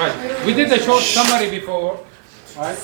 Right. We did a short summary before, right,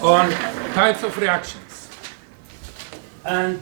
on types of reactions. And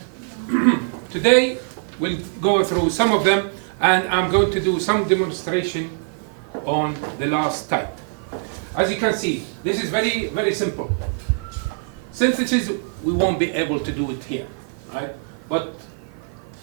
today we'll go through some of them, and I'm going to do some demonstration on the last type. As you can see, this is very, very simple. Synthesis, we won't be able to do it here, right? But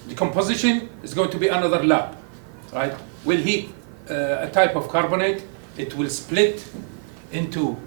decomposition is going to be another lab, right? We'll heat a type of carbonate. It will split into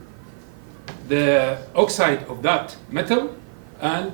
the oxide of that metal and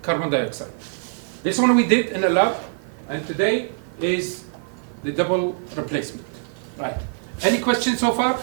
carbon dioxide. This one we did in a lab, and today is the double replacement. Right. Any questions so far?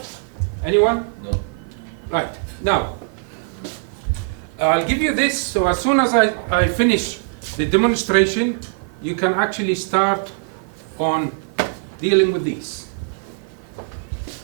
Anyone? No. Right. Now, I'll give you this, so as soon as I finish the demonstration, you can actually start on dealing with these.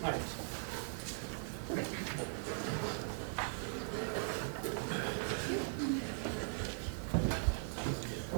Right.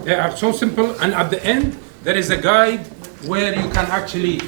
They are so simple, and at the end there is a guide where you can actually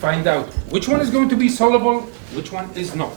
find out which one is going to be soluble, which one is not.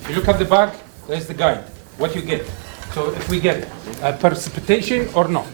If you look at the back, there's the guide, what you get. So if we get a precipitation or not.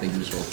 Thank you, Mr. Wolf.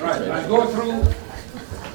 Right, I'll go through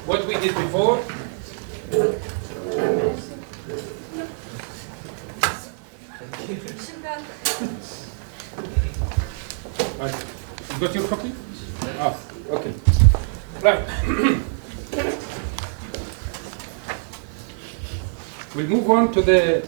what we did before. Right. You got your copy? Ah, okay. Right. We'll move on to the...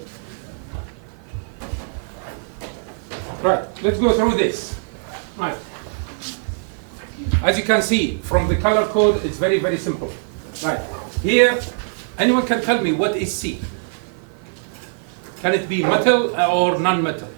Right, let's go through this. Right. As you can see from the color code, it's very, very simple. Right. Here, anyone can tell me what is C? Can it be metal or non-metal?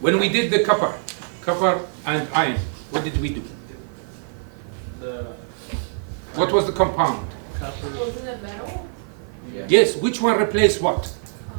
When we did the copper and iron, what did we do? What was the compound? Wasn't it metal? Yes, which one replaced what?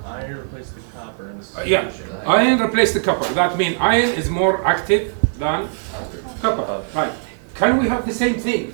Iron replaced the copper in this Yeah, situation. iron replaced the copper. That means iron is more active than copper. Right. Can we have the same thing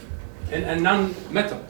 in a non-metal?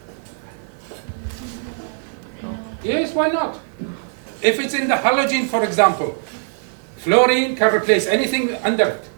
Yes, why not? If it's in the halogen, for example, fluorine can replace anything under it.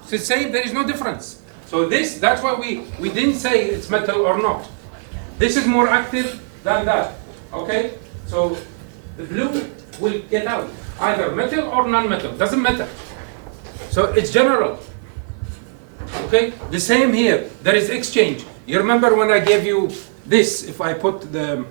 It's the same, there is no difference. So that's why we didn't say it's metal or not. This is more active than that, okay? So the blue will get out, either metal or non-metal, doesn't matter. So it's general, okay? The same here, there is exchange. You remember when I gave you this, if I put the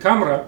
camera,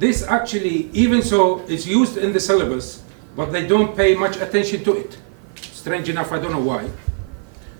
this actually, even so, it's used in the syllabus, but they don't pay much attention to it. Strange enough, I don't know why.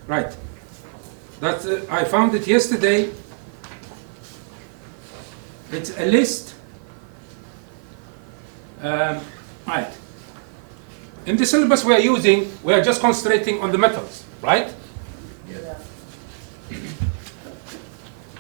Right. That's, I found it yesterday. It's a list. Right. In the syllabus we are using, we are just concentrating on the metals, right? Yeah.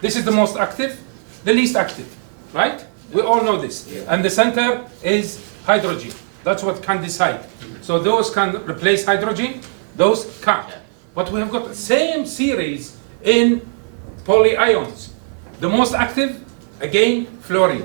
This is the most active, the least active, right? We all know this. Yeah. And the center is hydrogen. That's what can decide. So those can replace hydrogen, those can't. But we have got the same series in polyions. The most active, again, fluorine.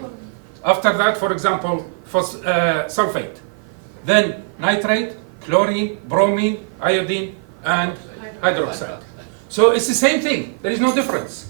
After that, for example, sulfate. Then nitrate, chlorine, bromine, iodine, and hydroxide. So it's the same thing. There is no difference.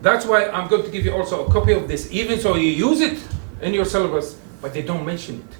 That's why I'm going to give you also a copy of this, even so you use it in your syllabus, but they don't mention it.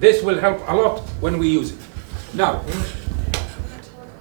This will help a lot when we use it. Now,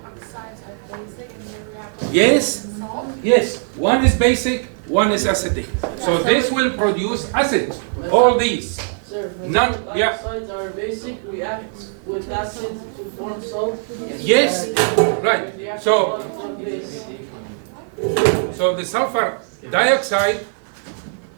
Oxides are basic and they react with yes, salt. yes, one is basic, one is acidic. So this will produce acids, all these. Sir, None, yeah. oxides are basic, react with acid to form salt. Yes, right. The So, actual base. so the sulfur dioxide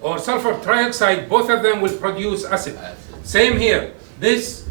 or sulfur trioxide, both of them will produce acid. Same here. These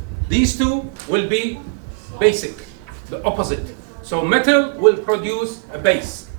two will be basic, the opposite. So metal will produce a base.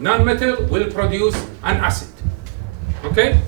Non-metal will produce an acid. Okay?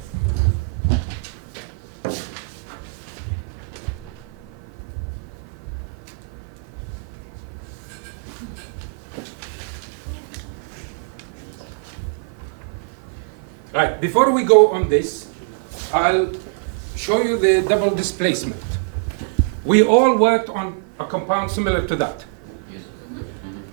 Right, before we go on this, I'll show you the double displacement. We all worked on a compound similar to that.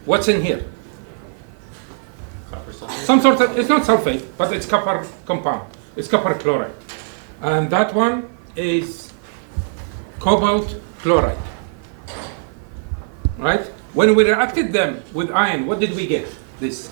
What's in here? Copper sulfate. Some sort of, it's not sulfate, but it's copper compound. It's copper chloride. And that one is cobalt chloride. Right? When we reacted them with iron, what did we get? This.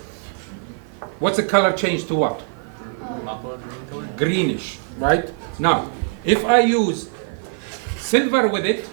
What's the color change to what? Aqua green color. Greenish, right? Now, if I use silver with it,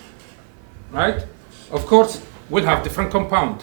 right? Of course, we'll have different compound.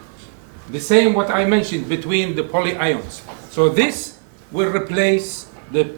The same what I mentioned between the polyions. So this will replace the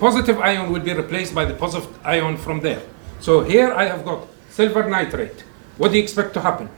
positive ion will be replaced by the positive ion from there. So here I have got silver nitrate. What do you expect to happen?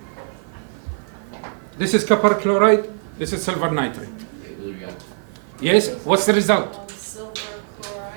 This is copper chloride, this is silver nitrate. Yes, what's the result?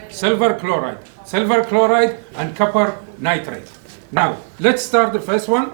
Silver chloride. Silver chloride and copper nitrate. Now, let's start the first one.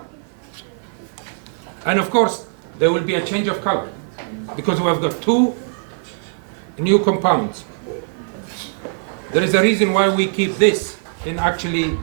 And of course, there will be a change of color because we have got two new compounds. There is a reason why we keep this in actually.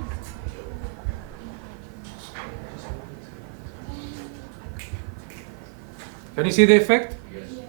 Can you see the effect?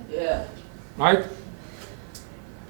Yeah. Right?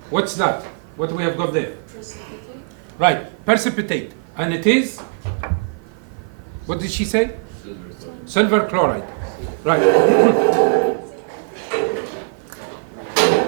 What's that? What we have got there? Precipitate. Right, precipitate. And it is, what did she say? Silver chloride. Right.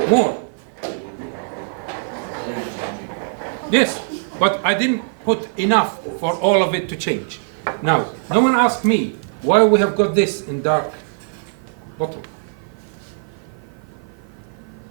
More. Yes, but I didn't put enough for all of it to change. Now, no one asked me why we have got this in dark bottle.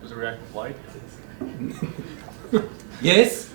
Does it react with light? Yes,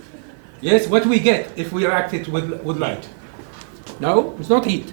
yes, what we get if we react it with light? No, it's not heat.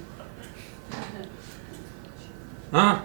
Huh?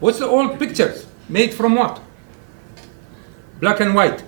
What's the old pictures? Made from what? Black and white.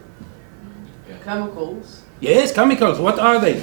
Chemicals. Yes, chemicals. What are they?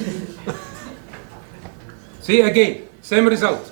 See again, same result.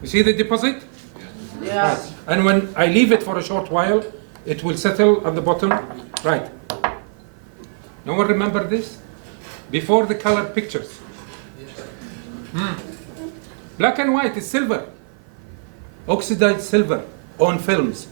You see the deposit? Yeah. Right. And when I leave it for a short while, it will settle at the bottom. Right. No one remember this? Before the colored pictures. Black and white is silver. Oxidized silver on films.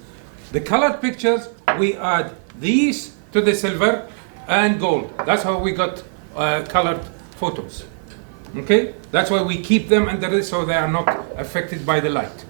The colored pictures, we add these to the silver and gold. That's how we got colored photos. Okay? That's why we keep them under this so they are not affected by the light.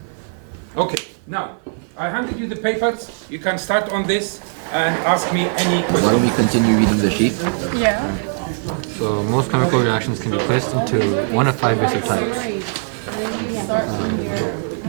Okay, now, I handed you the papers. You can start on this and ask me any Why don't questions. we continue reading the sheet? Yeah. So most chemical reactions can be placed into one of five basic types.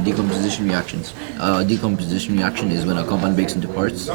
Decomposition reactions. Decomposition reaction is when a compound breaks into parts,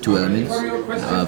two elements.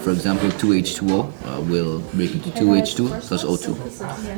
For example, 2H2O will break into 2H2 plus O2,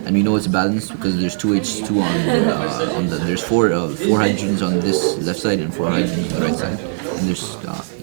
and we know it's balanced because there's 2H2 on the there's four hydrogens on this left side and four hydrogens on the right side,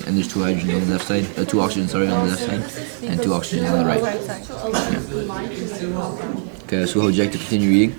and there's two hydrogens on the left side, two oxygens sorry on the left side, and two oxygens on the right. Yeah. Okay, so would you like to continue reading?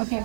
Okay.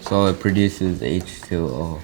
So it produces H2O.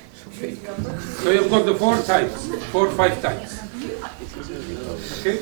So you've got the four types, 4 or 5 types. Okay?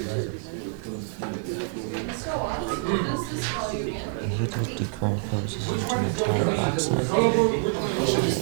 Heat would decomposes into metallic oxide,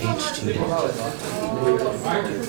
H2O.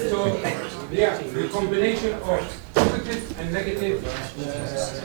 So, yeah, the combination of positive and negative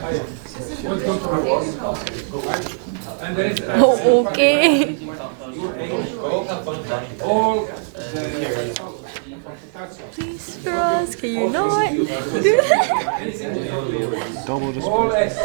ions. What's going to happen? And there is Oh, okay. all the Please, Ross, can you not do that? all S,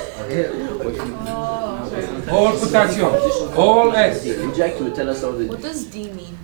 all potassium, all S. What does D mean?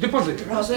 Deposit. What's I?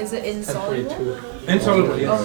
Is it insoluble? Insoluble, yes.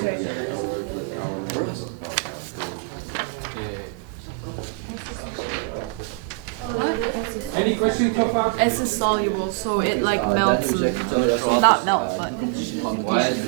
Any questions so far? S is soluble, so it like melts. Not melt, but.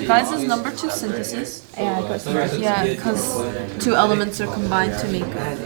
Guys, is number 2 synthesis? Yeah, because 2 elements are combined to make a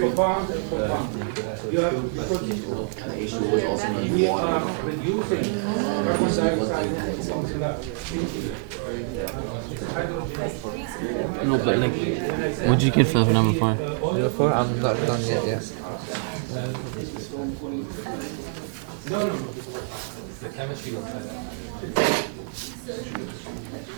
compound. You have, because we are reducing carbon dioxide No, but like, what did you get for number 4? Number 4, I'm not done yet. Yeah.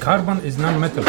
Carbon is non-metal,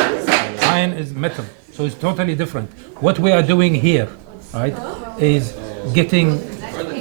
iron is metal, so it's totally different. What we are doing here, right, is getting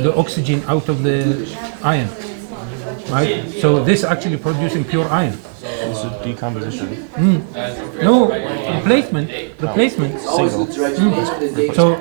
the oxygen out of the iron, right? So this actually producing pure iron. This is decomposition. No, replacement. So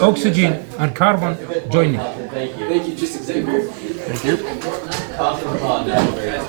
oxygen and carbon joining.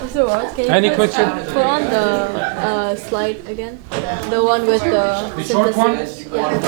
So what? Can you Any question? put on the slide again? The one with the short one? synthesis? Yeah.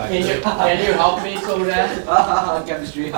Can you help me so that? Chemistry,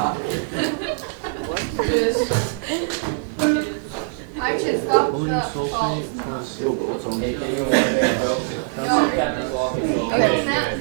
I should stop the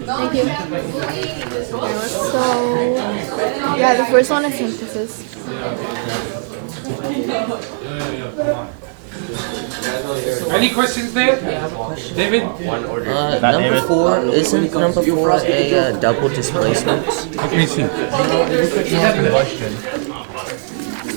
Thank you. So, yeah, the first one is synthesis. Any questions there? David? Number 4, isn't number 4 a double displacement? Let me see.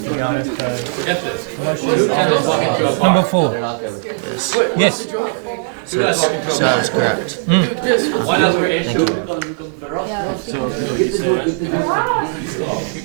To be honest, Number 4. Yes. So that's correct. Thank you.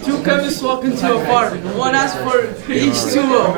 Two chemists walk into a bar. One asks for H2O.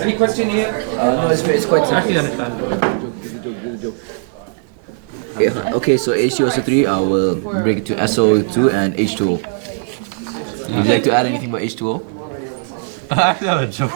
Any question here? No, it's quite simple. Okay, so H2SO3, I will break it to SO2 and H2O. Would you like to add anything about H2O? I actually have a joke.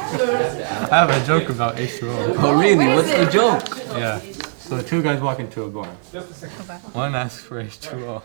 I have a joke about H2O. Oh really? What's the joke? Yeah. So 2 guys walk into a bar. One asks for H2O.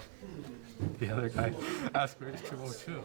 The other guy asks for H2O too.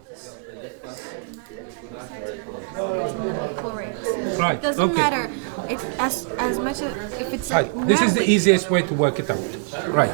Right, Doesn't okay. matter if as much as if it's Right, this is the easiest way to work it out. Right.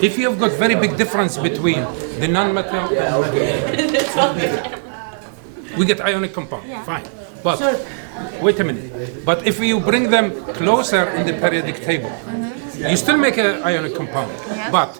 If you have got very big difference between the non-metal and metal, we get ionic compound, fine. But, wait a minute. But if you bring them closer in the periodic table, you still make an ionic compound. But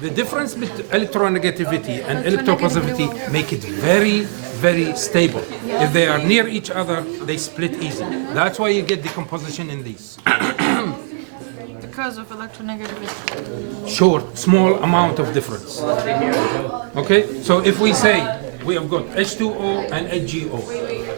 the difference between electronegativity and electropositivity make it very, very stable. If they are near each other, they split easy. That's why you get decomposition in these. because of electronegativity. Short, small amount of difference. Okay, so if we say we have got H2O and HGO,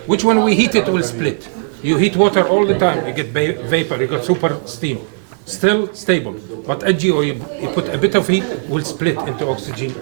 which when we heat it will split. You heat water all the time, you get vapor, you get super steam. Still stable, but HGO, you put a bit of heat, will split into oxygen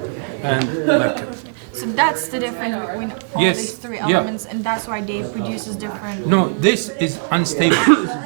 and mercury. So that's the difference between all Yes, these 3 yeah. elements, and that's why Dave produces different. No, this is unstable.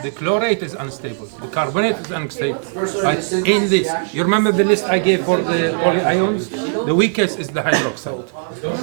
The chlorate is unstable. The carbonate is unstable. Right? In this, you remember the list I gave for the polyions? The weakest is the hydroxide.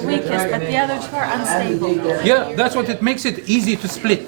Weakest, but the other 2 are unstable. Yeah, that's what it makes it easy to split.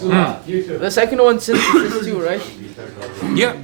The second one's synthesis too, right? Yeah,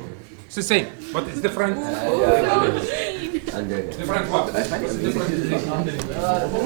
it's the same, but it's different. Different what?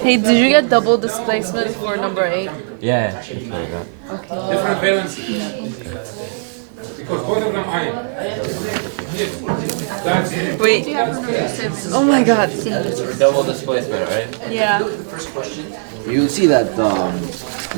Hey, did you get double displacement for number 8? Yeah. Different valency. Because both of them iron. That's Wait. Oh my god. Double displacement, right? Yeah. You'll see that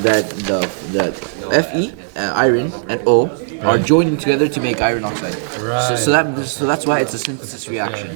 that Fe, iron, and O are joining together to make iron oxide. Right. So that's why it's a synthesis reaction.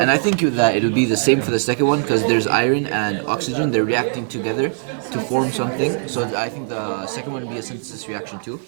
And I think that it'll be the same for the second one because there's iron and oxygen. They're reacting together to form something. So I think the second one will be a synthesis reaction too,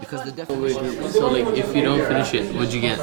because the So like, if you don't finish it, what'd you get?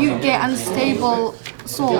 You get unstable salt.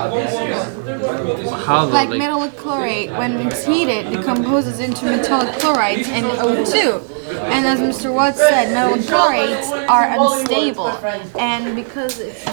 How though? Like metallic chlorate, when it's heated, decomposes into metallic chlorides and O2. And as Mr. Watts said, metallic chlorates are unstable. And because it's...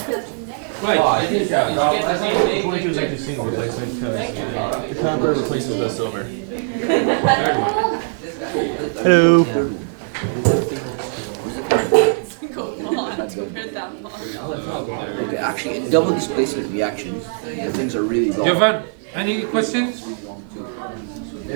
Point is actually single replacement because the copper replaces the silver. Hello. Okay, actually, in double displacement reactions, the things are really long. Jovan, any questions?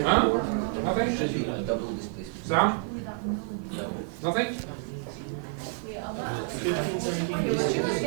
Huh? Nothing? Sam? Nothing?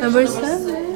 Number 7.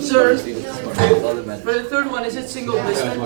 Sir, for the third one, is it single placement?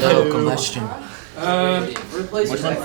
No, combustion. Replacement.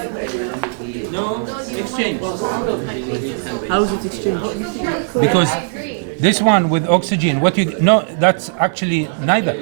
No, exchange. How is it exchanged? Because this one with oxygen, what you no, that's actually neither.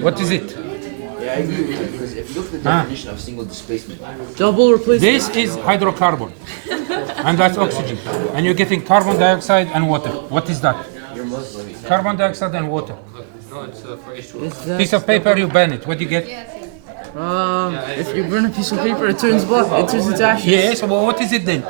What is it? Yeah, I agree with you because if you look at the definition of single displacement, Double replacement. This is hydrocarbon, and that's oxygen, and you're getting carbon dioxide and water. What is that? Carbon dioxide and water. No, it's for H2O. Piece of paper, you burn it. What do you get? If you burn a piece of paper, it turns black. It turns into ashes. Yes. Well, what is it then?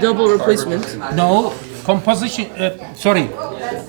Double replacement. No, composition. Sorry,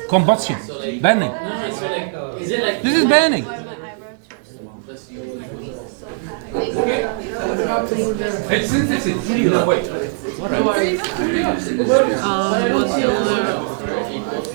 combustion, burning. This is burning. It's synthesis. No, wait.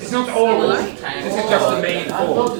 It's not all. This is just the main four.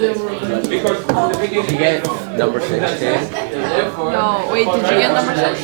Because the beginning. You get number 6, okay? No, wait, did you get number 6?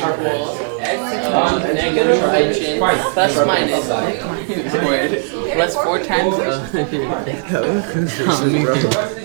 Negative Five. plus minus squared plus 4 times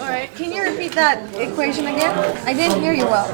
Alright, can you repeat that equation again? I didn't hear you well.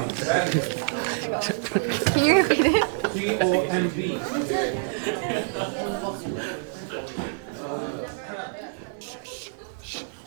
Can you repeat it? CO and B.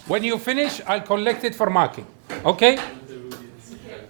When you finish, I'll collect it for marking. Okay?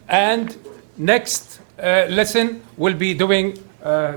And next lesson, we'll be doing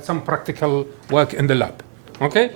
some practical work in the lab. Okay?